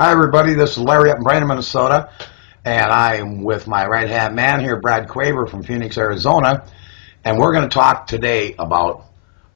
Hi, everybody. This is Larry up in Brandon, Minnesota, and I am with my right-hand man here, Brad Quaver from Phoenix, Arizona, and we're going to talk today about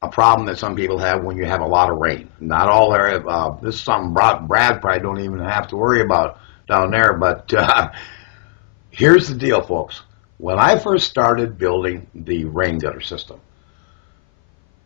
a problem that some people have when you have a lot of rain. Not all area. This is something Brad probably don't even have to worry about down there, but here's the deal, folks. When I first started building the rain gutter system,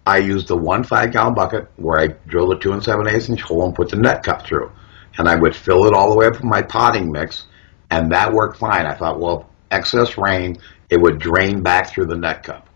I used the 1 5-gallon bucket where I drilled a 2 7/8 inch hole and put the net cup through. And I would fill it all the way up with my potting mix, and that worked fine. I thought, well, excess rain, it would drain back through the net cup.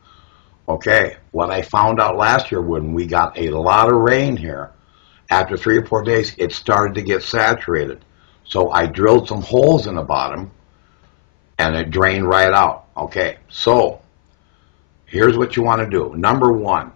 Okay, what I found out last year when we got a lot of rain here, after 3 or 4 days, it started to get saturated. So I drilled some holes in the bottom, and it drained right out. Okay, so here's what you want to do. Number one,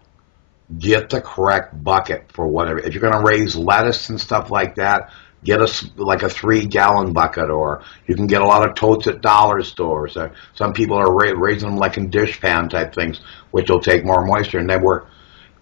get the correct bucket for whatever. If you're going to raise lettuce and stuff like that, get like a 3-gallon bucket, or you can get a lot of totes at dollar stores. Some people are raising them like in dish pan type things, which will take more moisture and they work.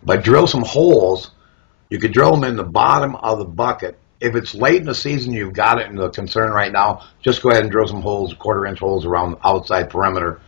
But drill some holes. You could drill them in the bottom of the bucket. If it's late in the season, you've got it in the concern right now, just go ahead and drill some holes, 1/4-inch holes around the outside perimeter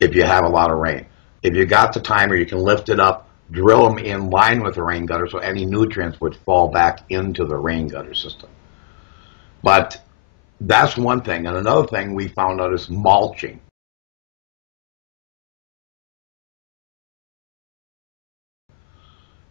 if you have a lot of rain. If you got the timer, you can lift it up, drill them in line with the rain gutter so any nutrients would fall back into the rain gutter system. But that's one thing. And another thing we found out is mulching.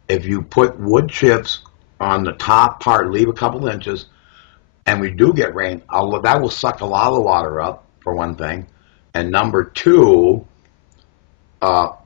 If you put wood chips on the top part, leave a couple inches, and we do get rain, that will suck a lot of the water up, for one thing. And number two,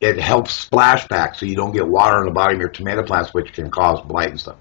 it helps splashback so you don't get water on the bottom of your tomato plants, which can cause blight and stuff.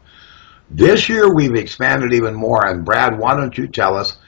This year we've expanded even more, and Brad, why don't you tell us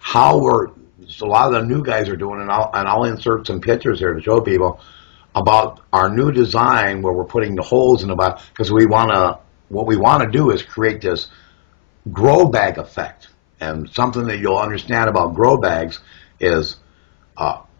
how so a lot of the new guys are doing, and I'll insert some pictures here to show people about our new design where we're putting the holes in the bottom, because what we want to do is create this grow bag effect. And something that you'll understand about grow bags is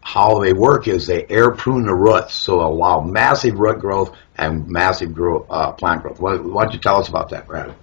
how they work is they air prune the roots, so allow massive root growth and massive plant growth. Why don't you tell us about that, Brad?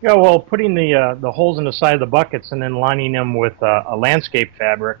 Yeah, well, putting the holes in the side of the buckets and then lining them with a landscape fabric,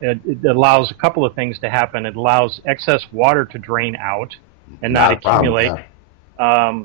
it allows a couple of things to happen. It allows excess water to drain out and not accumulate. Yeah.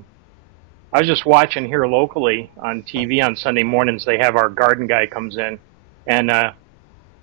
I was just watching here locally on TV on Sunday mornings. They have our garden guy comes in, and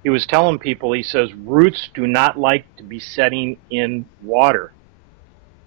he was telling people, he says, roots do not like to be setting in water.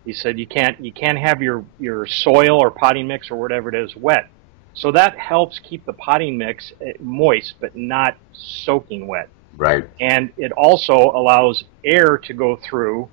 He said you can't have your soil or potting mix or whatever it is wet. So that helps keep the potting mix moist but not soaking wet. Right. And it also allows air to go through,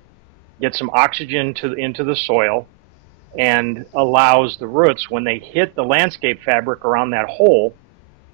get some oxygen into the soil, and allows the roots, when they hit the landscape fabric around that hole,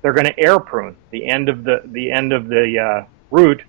they're going to air prune. The end of the root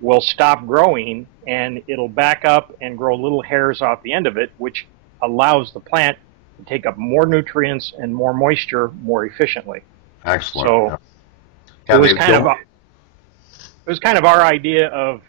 will stop growing, and it'll back up and grow little hairs off the end of it, which allows the plant to take up more nutrients and more moisture more efficiently. Excellent. So it was kind of our idea of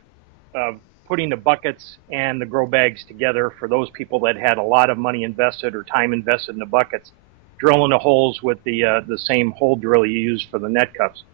putting the buckets and the grow bags together for those people that had a lot of money invested or time invested in the buckets. Drilling the holes with the same hole drill you use for the net cups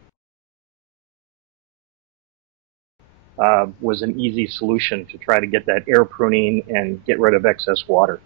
was an easy solution to try to get that air pruning and get rid of excess water.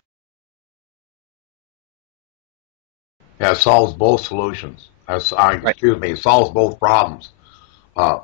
Yeah, it solves both solutions. Excuse me, it solves both problems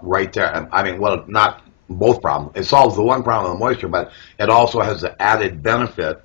right there. I mean, well, not both problems. It solves the one problem of the moisture, but it also has the added benefit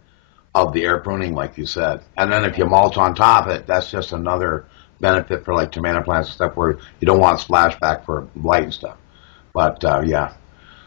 of the air pruning, like you said. And then if you mulch on top of it, that's just another benefit for like tomato plants and stuff where you don't want splashback for blight and stuff. But yeah.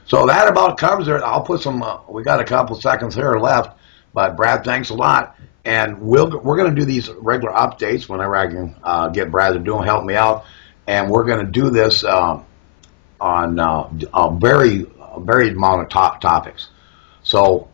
So that about covers it. I'll put some, we got a couple seconds here left, but Brad, thanks a lot. And we're going to do these regular updates whenever I can get Brad to do them, help me out. And we're going to do this on a very amount of topics. So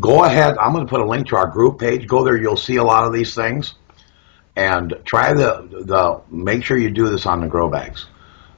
go ahead. I'm going to put a link to our group page. Go there. You'll see a lot of these things. And try make sure you do this on the grow bags.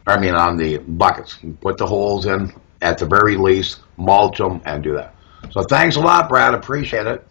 I mean, on the buckets. Put the holes in at the very least, mulch them, and do that. So thanks a lot, Brad. Appreciate it.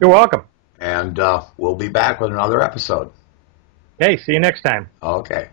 You're welcome. And we'll be back with another episode. Okay, see you next time. Okay.